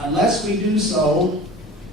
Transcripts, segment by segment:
Unless we do so,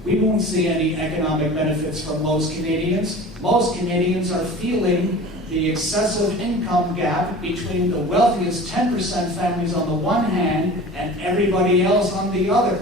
we won't see any economic benefits from most Canadians. Most Canadians are feeling the excessive income gap between the wealthiest 10% families on the one hand and everybody else on the other.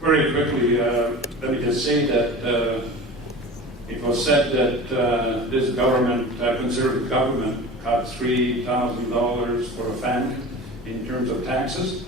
Very quickly, let me just say that it was said that this government, Conservative government, cut $3,000 for a family in terms of taxes.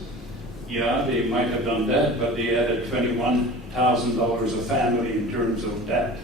Yeah, they might have done that, but they added $21,000 a family in terms of debt.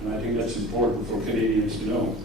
And I think that's important for Canadians to know.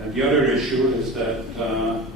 And the other issue is that, to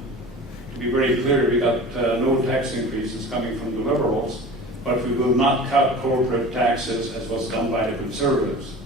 be very clear, we got no tax increases coming from the Liberals, but we will not cut corporate taxes as was done by the Conservatives.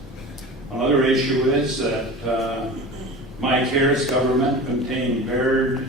Another issue is that Mike Harris' government contained Baird,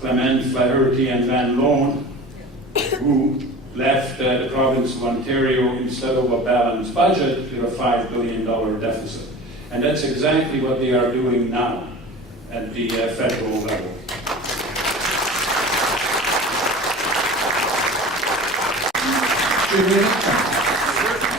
Clement, Flaherty, and Van Loan, who left the province of Ontario, instead of a balanced budget, with a $5 billion deficit. And that's exactly what they are doing now at the federal level.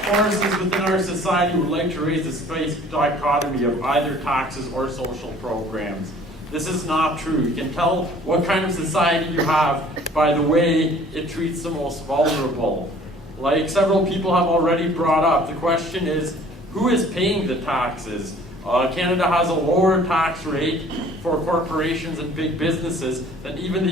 Forces within our society would like to raise the space dichotomy of either taxes or social programs. This is not true. You can tell what kind of society you have by the way it treats the most vulnerable. Like several people have already brought up, the question is, who is paying the taxes? Canada has a lower tax rate for corporations and big businesses than even the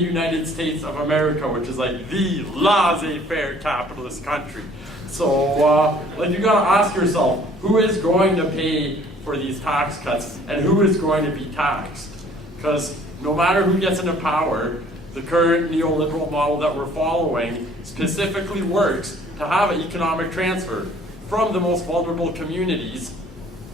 United States of America, which is like the laissez-faire capitalist country. So, you gotta ask yourself, who is going to pay for these tax cuts and who is going to be taxed? Because no matter who gets into power, the current neoliberal model that we're following specifically works to have an economic transfer from the most vulnerable communities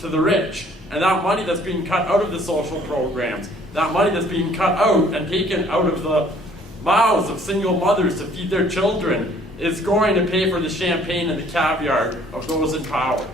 to the rich. And that money that's being cut out of the social programs, that money that's being cut out and taken out of the mouths of single mothers to feed their children, is going to pay for the champagne and the caviar of those in power.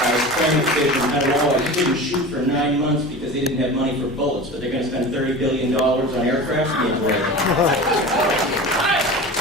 I was trying to say from Waterloo, he didn't shoot for 9 months because they didn't have money for bullets, but they're going to spend $30 billion on aircraft.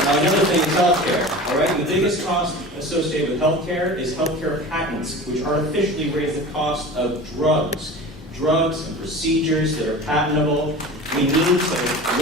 Now, another thing is healthcare. All right, the biggest cost associated with healthcare is healthcare patents, which artificially raise the cost of drugs and procedures that are patentable. We need to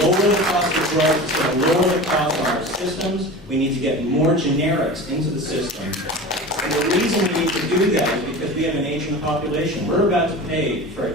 lower the cost of drugs, it's going to lower the cost on our systems. We need to get more generics into the system. And the reason we need to do that is because we have an aging population. We're about to pay for a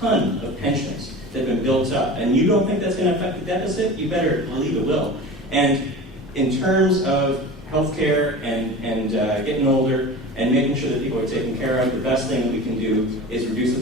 ton of pensions that have been built up. And you don't think that's going to affect the deficit? You better believe it will. And in terms of healthcare and getting older and making sure that people are taken care of, the best thing that we can do is reduce the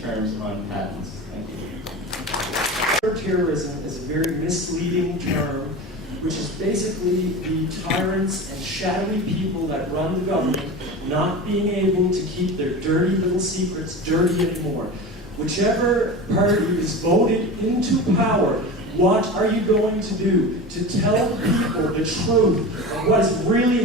terms on patents. Thank you. Terrorism is a very misleading term, which is basically the tyrants and shadowy people that run the government not being able to keep their dirty little secrets dirty anymore. Whichever party is voted into power, what are you going to do to tell people the truth of what is really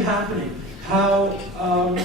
happening? How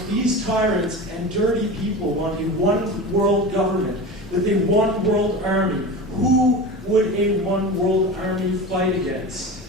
these tyrants and dirty people want a one world government with a one world army. Who would a one world army fight against?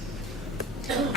I'm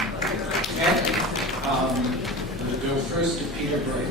going to go first to Peter Bray.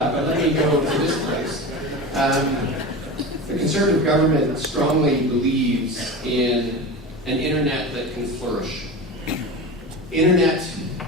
But let me go to this place. The Conservative government strongly believes in an internet that can flourish. Internet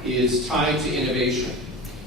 is tied to innovation,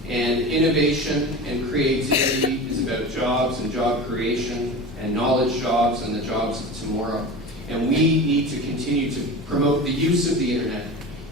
and innovation and creativity is about jobs and job creation and knowledge jobs and the jobs of tomorrow. And we need to continue to promote the use of the internet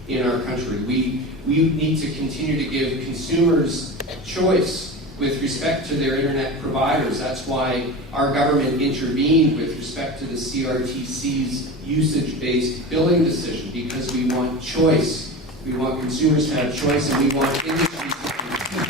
in our country. We need to continue to give consumers choice with respect to their internet providers. That's why our government intervened with respect to the CRTC's usage-based billing decision, because we want choice. We want consumers to have choice, and we want industry to compete.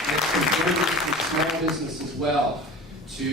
And it's important for small business as well to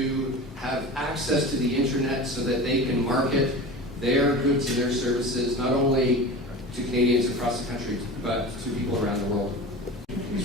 have access to the internet so that they can market their goods and their services not only to Canadians across the country, but to people around the world.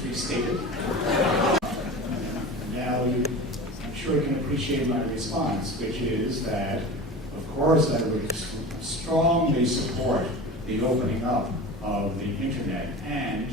Please stated. Now, I'm sure you can appreciate my response, which is that, of course, I would strongly support the opening up of the internet and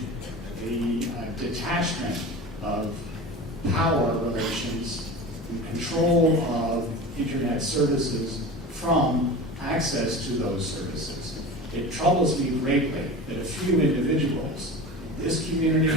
the detachment of power relations and control of internet services from access to those services. It troubles me greatly that a few individuals in this community,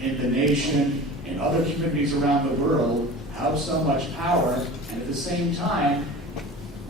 in the nation, in other communities around the world have so much power, and at the same time,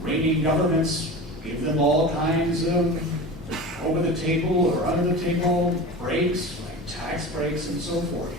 reigning governments give them all kinds of over-the-table or under-the-table breaks, like tax breaks and so forth.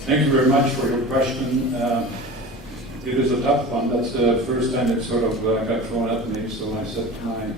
Thank you very much for your question. It is a tough one. That's the first time it sort of got thrown at me, so I said to my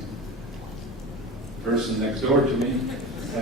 person next door to me,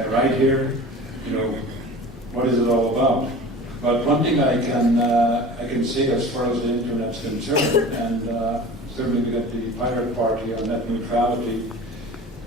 right here, what is it all about? But one thing I can say as far as the internet's concerned, and certainly we got the Pirate Party on net neutrality,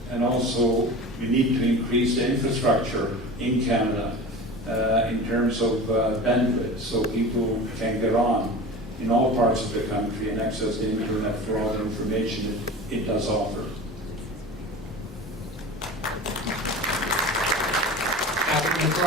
and also we need to increase the infrastructure in Canada in terms of bandwidth, so people can get on in all parts of the country and access the internet for all the information it does offer.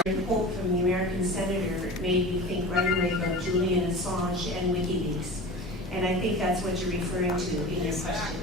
The quote from the American senator made me think right away about Julian Assange and WikiLeaks. And I think that's what you're referring to in your question.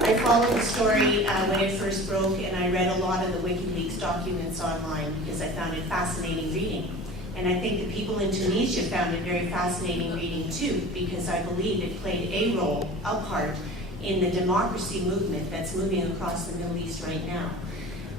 I followed the story when it first broke, and I read a lot of the WikiLeaks documents online because I found it fascinating reading. And I think the people in Tunisia found it very fascinating reading too, because I believe it played a part in the democracy movement that's moving across the Middle East right now.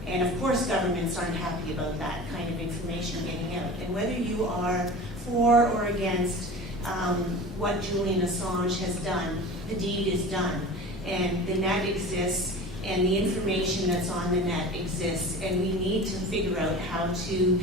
And of course, governments aren't happy about that kind of information getting out. And whether you are for or against what Julian Assange has done, the deed is done. And the net exists, and the information that's on the net exists, and we need to figure out how to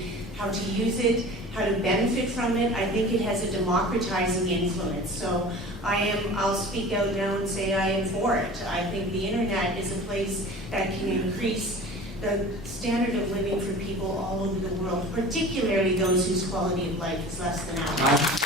use it, how to benefit from it. I think it has a democratizing influence. So I'll speak out now and say I am for it. I think the internet is a place that can increase the standard of living for people all over the world, particularly those whose quality of life is less than ours.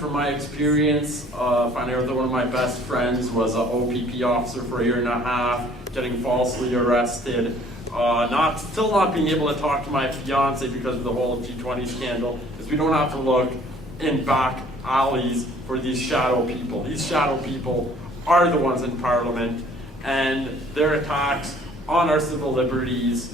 From my experience, finding out that one of my best friends was an OPP officer for a year and a half, getting falsely arrested, still not being able to talk to my fiance because of the whole G20 scandal, because we don't have to look in back alleys for these shadow people. These shadow people are the ones in Parliament, and their attacks on our civil liberties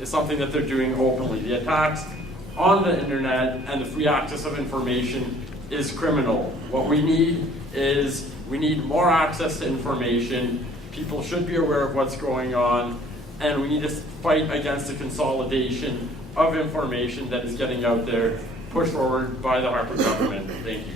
is something that they're doing openly. The attacks on the internet and the free access of information is criminal. What we need is more access to information. People should be aware of what's going on, and we need to fight against the consolidation of information that is getting out there, pushed forward by the Harper government. Thank you.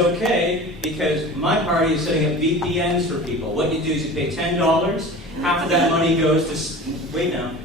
Okay, because my party is setting up VPNs for people. What you do is you pay $10, half of that money goes to,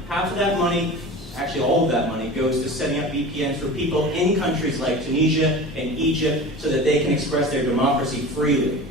half of that money, actually all of that money goes to setting up VPNs for people in countries like Tunisia and Egypt so that they can express their democracy freely.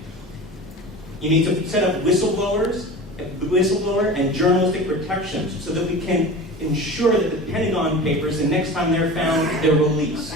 You need to set up whistleblower and journalistic protections so that we can ensure that the Pentagon Papers, the next time they're found, they're released.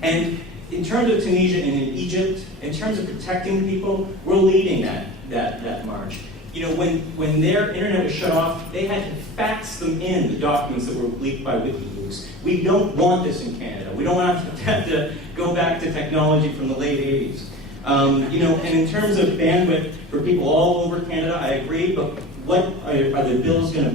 And in terms of Tunisia and in Egypt, in terms of protecting people, we're leading that march. When their internet was shut off, they had to fax them in, the documents that were leaked by WikiLeaks. We don't want this in Canada. We don't want to have to go back to technology from the late 80s. And in terms of bandwidth for people all over Canada, I agree, but what are the bills going to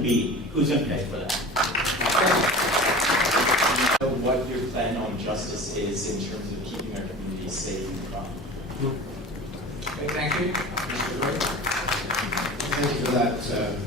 be? Who's going to pay for that? What your plan on justice is in terms of keeping our communities safe from crime. Okay, thank you. Thank you for that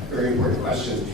very important question.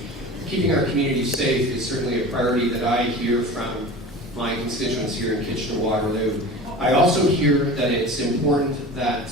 Keeping our communities safe is certainly a priority that I hear from my constituents here in Kitchener-Waterloo. I also hear that it's important that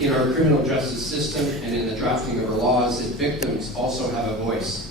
in our criminal justice system and in the drafting of our laws, that victims also have a voice.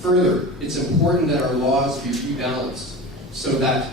Further, it's important that our laws be rebalanced so that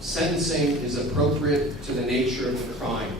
sentencing is appropriate to the nature of the crime.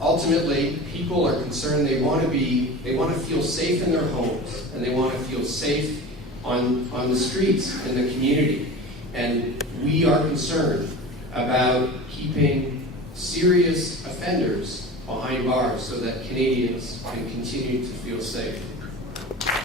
Ultimately, people are concerned they want to be They want to feel safe in their homes, and they want to feel safe on the streets in the community. And we are concerned about keeping serious offenders behind bars so that Canadians can continue to feel safe.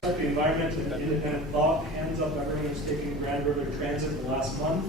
The environment and independent thought, hands up everyone who's taken Grand River Transit in the last month.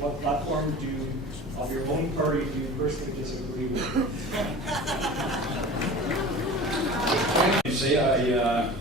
What platform do you, of your own party, do you personally disagree with? You say I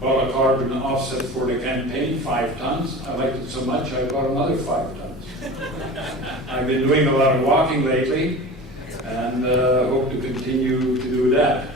bought a carbon offset for the campaign, 5 tons. I liked it so much I bought another 5 tons. I've been doing a lot of walking lately and hope to continue to do that.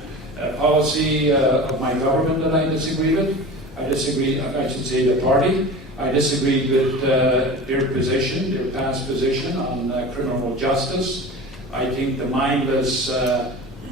Policy of my government that I disagree with. I should say the party. I disagree with their position, their past position on criminal justice. I think the mindless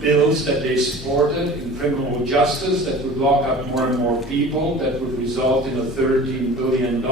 bills that they supported in criminal justice that would lock up more and more people, that would result in a $13 billion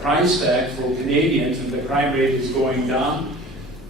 price tag for Canadians, and the crime rate is going down,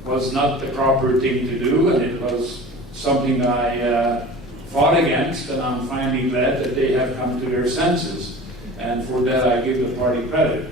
was not the proper thing to do, and it was something I fought against, and I'm finally glad that they have come to their senses. And for that I give the party credit.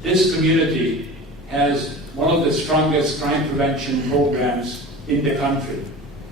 This community has one of the strongest crime prevention programs in the country.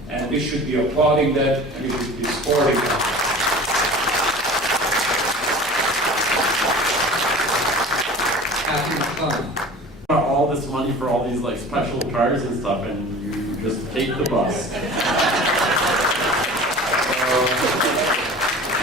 And we should be applauding that, and we should be supporting that. All this money for all these like special cars and stuff, and you just take the bus.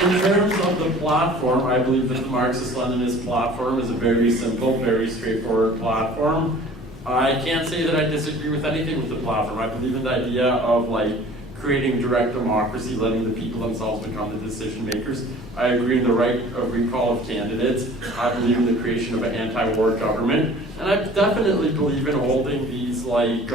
In terms of the platform, I believe that the Marxist-Leninist platform is a very simple, very straightforward platform. I can't say that I disagree with anything with the platform. I believe in the idea of like creating direct democracy, letting the people themselves become the decision makers. I agree in the right of recall of candidates. I believe in the creation of an anti-war government. And I definitely believe in holding these like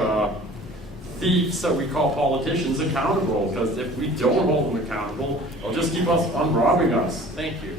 thieves that we call politicians accountable, because if we don't hold them accountable, they'll just keep us on robbing us. Thank you.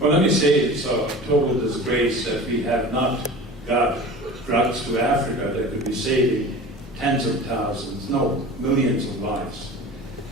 Well, let me say it's a total disgrace that we have not got drugs to Africa that could be saving tens of thousands, no, millions of lives.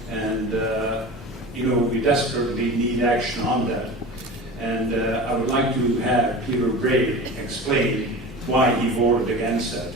And, we desperately need action on that. And I would like to have Peter Bray explain why he voted against that.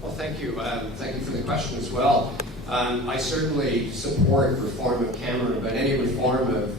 Well, thank you. Thank you for the question as well. I certainly support reform of CAMERA, but any reform of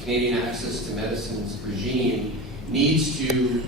Canadian access to medicines regime needs to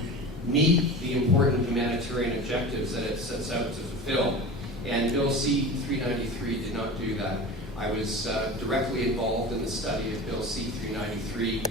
meet the important humanitarian objectives that it sets out to fulfill. And Bill C-393 did not do that. I was directly involved in the study of Bill C-393.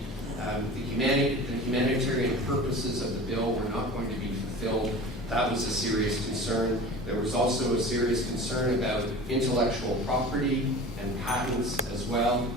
The humanitarian purposes of the bill were not going to be fulfilled. That was a serious concern. There was also a serious concern about intellectual property and patents as well.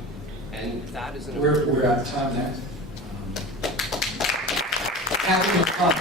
And that is We're out of time now. Having fun.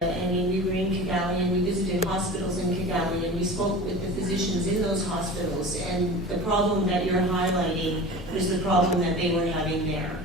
And we were in Kigali and we visited hospitals in Kigali and we spoke with the physicians in those hospitals, and the problem that you're highlighting was the problem that they were having there.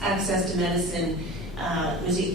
Access to medicine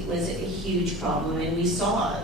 was a huge problem, and we saw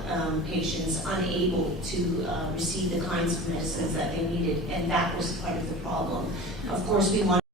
patients unable to receive the kinds of medicines that they needed, and that was part of the problem. Of course, we want